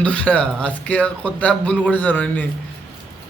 বন্ধুরা আজকে কথা ভুল করেছে হয়নি,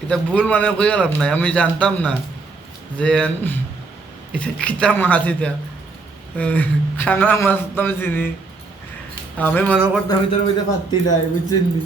এটা ভুল মানে কই গেলাম নাই, আমি জানতাম না যে এটা কিতা মাছ, এটা খাংরা মাছ তো আমি চিনি। আমি মনে করতাম আমি তোর মধ্যে পাত্তি নাই, বুঝছেন নি?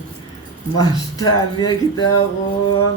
মাছটা আনিয়ে কিতা এখন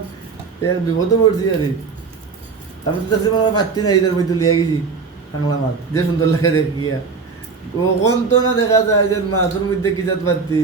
বিপদে পড়ছি আরে। আমি তো দেখছি মনে পাত্তি নাই, তোর মধ্যে লিয়ে গেছি খাংলা মাছ, যে সুন্দর লাগে দেখিয়া। কখন তো না দেখা যায় যে মাছের মধ্যে কি জাত পাত্তি,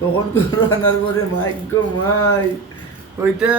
তখন করে আনার পরে মাই গো মাই, ওইটা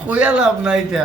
কইয়া লাভ নাই। এটা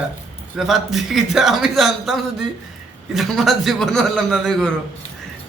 পাত্রী কিটা আমি জানতাম, যদি এটা মাছ জীবন হলাম না করো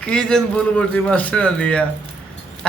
কি যেন ভুল করছি মাছটা নিয়া।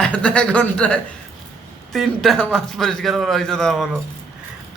আধা ঘন্টায় 3টা মাছ পরিষ্কার করা হয়েছে না আমারও,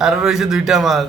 আর রয়েছে 2টা মাছ।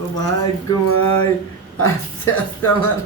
ও ভাই গো ভাই, আস্তে আস্তে আমার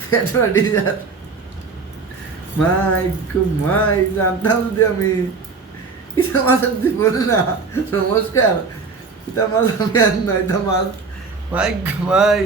পেট ফাটি যায়। মাই গো মাই, জানতাম যদি আমি এটা মাছ জীবন না। নমস্কার, এটা মাছ আমি আর না, এটা মাছ ভাই গো ভাই।